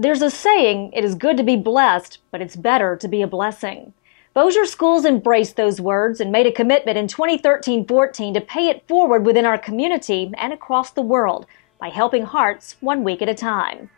There's a saying, it is good to be blessed, but it's better to be a blessing. Bossier schools embraced those words and made a commitment in 2013-14 to pay it forward within our community and across the world by helping hearts 1 week at a time.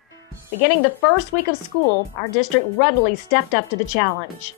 Beginning the first week of school, our district readily stepped up to the challenge.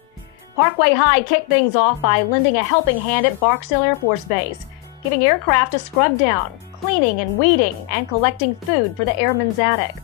Parkway High kicked things off by lending a helping hand at Barksdale Air Force Base, giving aircraft a scrub down, cleaning and weeding, and collecting food for the Airman's Attic.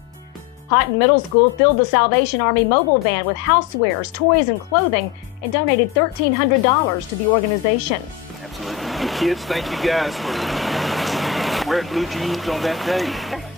Houghton Middle School filled the Salvation Army mobile van with housewares, toys, and clothing and donated $1,300 to the organization. Absolutely. And kids, thank you guys for wearing blue jeans on that day.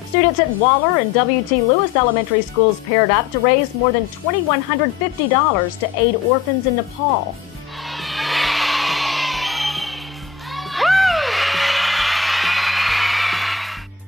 Students at Waller and W.T. Lewis Elementary Schools paired up to raise more than $2,150 to aid orphans in Nepal.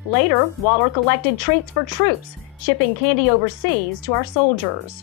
Later, Waller collected treats for troops, shipping candy overseas to our soldiers.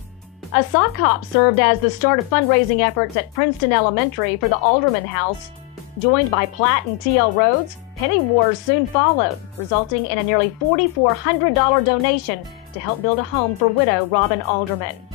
A sock hop served as the start of fundraising efforts at Princeton Elementary for the Alderman House. Joined by Platt and T.L. Rhodes, penny wars soon followed, resulting in a nearly $4,400 donation to help build a home for widow Robin Alderman.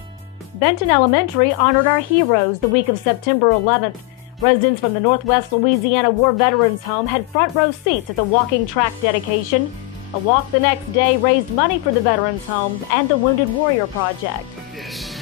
Benton Elementary honored our heroes the week of September 11th. Residents from the Northwest Louisiana War Veterans Home had front row seats at the walking track dedication. A walk the next day raised money for the Veterans Home and the Wounded Warrior Project. Yes.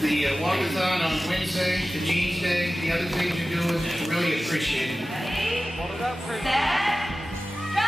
The walkathon on Wednesday, the Jeans Day, the other things you're doing, really appreciate it. Set, go!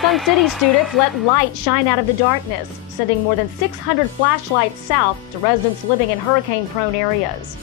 Sun City students let light shine out of the darkness, sending more than 600 flashlights south to residents living in hurricane-prone areas.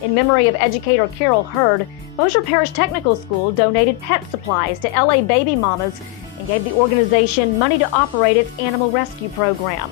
In memory of educator Carol Hurd, Bossier Parish Technical School donated pet supplies to LA Baby Mamas and gave the organization money to operate its animal rescue program.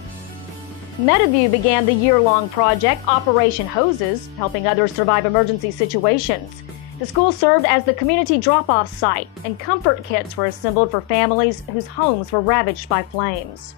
Meadowview began the year-long project Operation Hoses, helping others survive emergency situations. The school served as the community drop-off site, and comfort kits were assembled for families whose homes were ravaged by flames.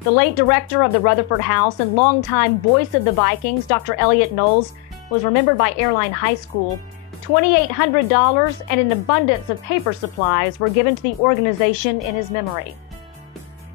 The late director of the Rutherford House and longtime voice of the Vikings, Dr. Elliot Knowles, was remembered by Airline High School. $2,800 and an abundance of paper supplies were given to the organization in his memory.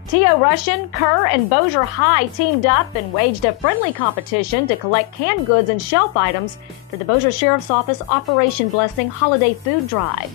T.O. Russian, Kerr, and Bossier High teamed up and waged a friendly competition to collect canned goods and shelf items for the Bossier Sheriff's Office Operation Blessing Holiday Food Drive.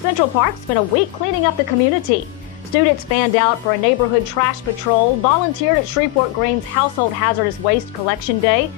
Central Park spent a week cleaning up the community. Students fanned out for a neighborhood trash patrol, volunteered at Shreveport Green's Household Hazardous Waste Collection Day,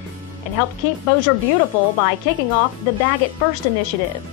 and helped keep Bossier beautiful by kicking off the Bag It First initiative.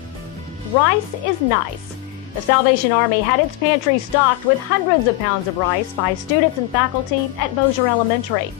Rice is nice. The Salvation Army had its pantry stocked with hundreds of pounds of rice by students and faculty at Bossier Elementary.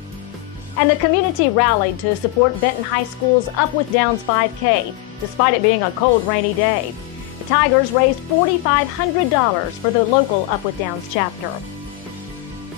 And the community rallied to support Benton High School's Up with Downs 5K, despite it being a cold, rainy day. The Tigers raised $4,500 for the local Up with Downs chapter.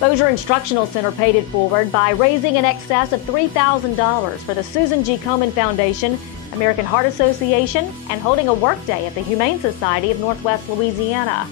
Bossier Instructional Center paid it forward by raising in excess of $3,000 for the Susan G. Komen Foundation, American Heart Association, and holding a workday at the Humane Society of Northwest Louisiana.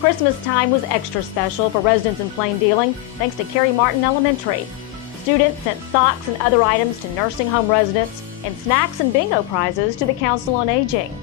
Christmas time was extra special for residents in Plain Dealing, thanks to Carrie Martin Elementary. Students sent socks and other items to nursing home residents, and snacks and bingo prizes to the Council on Aging.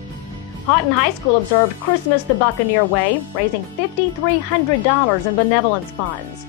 Houghton High School observed Christmas the Buccaneer way, raising $5,300 in benevolence funds.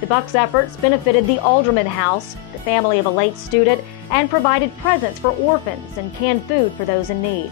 The Bucks' efforts benefited the Alderman House, the family of a late student, and provided presents for orphans and canned food for those in need.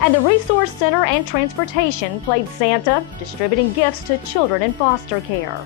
And the Resource Center and Transportation played Santa, distributing gifts to children in foster care.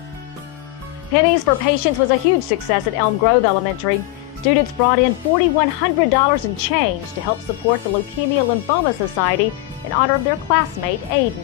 Pennies for Patients was a huge success at Elm Grove Elementary. Students brought in $4,100 in change to help support the Leukemia Lymphoma Society in honor of their classmate, Aiden.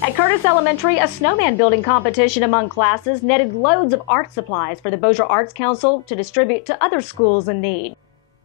At Curtis Elementary, a snowman building competition among classes netted loads of art supplies for the Bossier Arts Council to distribute to other schools in need.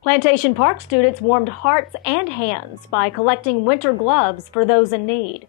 Plantation Park students warmed hearts and hands by collecting winter gloves for those in need.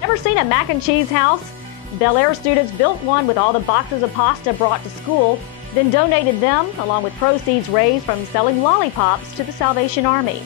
Ever seen a mac and cheese house? Bel Air students built one with all the boxes of pasta brought to school, then donated them along with proceeds raised from selling lollipops to the Salvation Army.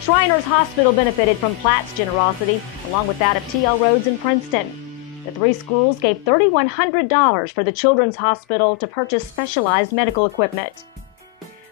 Shriners Hospital benefited from Platt's generosity, along with that of T.L. Rhodes in Princeton. The 3 schools gave $3,100 for the Children's Hospital to purchase specialized medical equipment.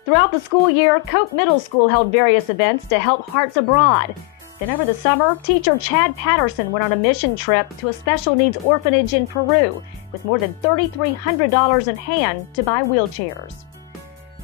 Throughout the school year, Cope Middle School held various events to help Hearts Abroad. Then over the summer, teacher Chad Patterson went on a mission trip to a special needs orphanage in Peru with more than $3,300 in hand to buy wheelchairs.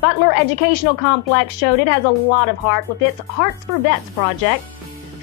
Butler Educational Complex showed it has a lot of heart with its Hearts for Vets project.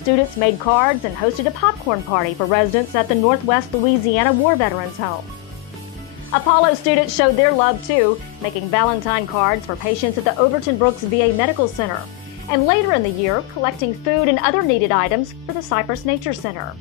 Students made cards and hosted a popcorn party for residents at the Northwest Louisiana War Veterans Home. Apollo students showed their love too, making Valentine cards for patients at the Overton Brooks VA Medical Center, and later in the year, collecting food and other needed items for the Cypress Nature Center.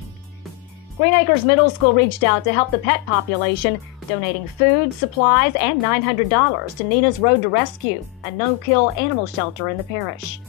Green Acres Middle School reached out to help the pet population, donating food, supplies, and $900 to Nina's Road to Rescue, a no-kill animal shelter in the parish.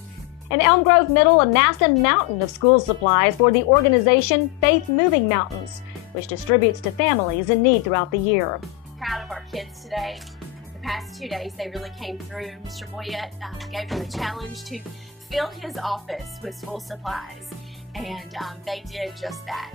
In Elm Grove Middle amassed a mountain of school supplies for the organization Faith Moving Mountains, which distributes to families in need throughout the year. Proud of our kids today. The past 2 days they really came through. Mr. Boyette gave them a challenge to fill his office with school supplies, and they did just that.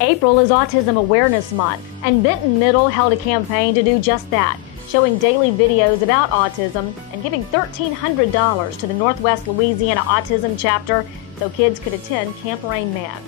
April is Autism Awareness Month, and Benton Middle held a campaign to do just that, showing daily videos about autism and giving $1,300 to the Northwest Louisiana Autism Chapter so kids could attend Camp Rain Man.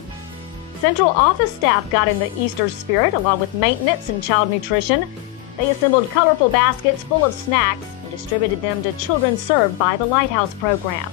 Central office staff got in the Easter spirit along with maintenance and child nutrition. They assembled colorful baskets full of snacks and distributed them to children served by the Lighthouse program.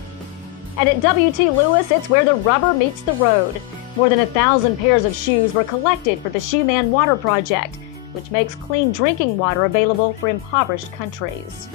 And at W.T. Lewis, it's where the rubber meets the road. More than 1,000 pairs of shoes were collected for the Shoe Man Water Project, which makes clean drinking water available for impoverished countries.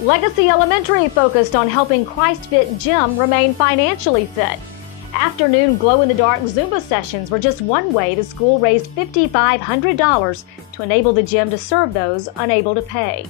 Legacy Elementary focused on helping Christ Fit Gym remain financially fit. Afternoon glow-in-the-dark Zumba sessions were just one way the school raised $5,500 to enable the gym to serve those unable to pay.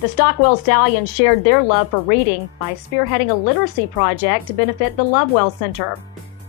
The Stockwell Stallions shared their love for reading by spearheading a literacy project to benefit the Lovewell Center.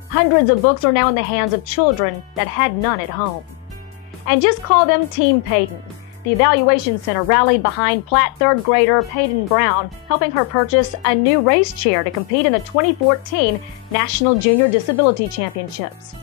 Hundreds of books are now in the hands of children that had none at home. And just call them Team Payton. The Evaluation Center rallied behind Platt third grader Payton Brown, helping her purchase a new race chair to compete in the 2014 National Junior Disability Championships.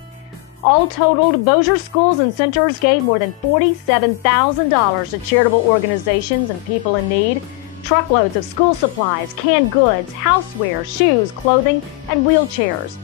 All totaled, Bossier schools and centers gave more than $47,000 to charitable organizations and people in need. Truckloads of school supplies, canned goods, houseware, shoes, clothing, and wheelchairs.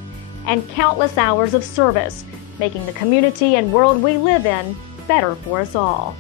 And countless hours of service, making the community and world we live in better for us all.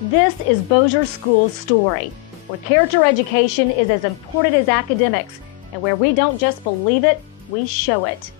This is Bossier School's story, where character education is as important as academics, and where we don't just believe it, we show it.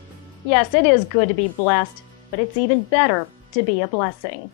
Yes, it is good to be blessed, but it's even better to be a blessing.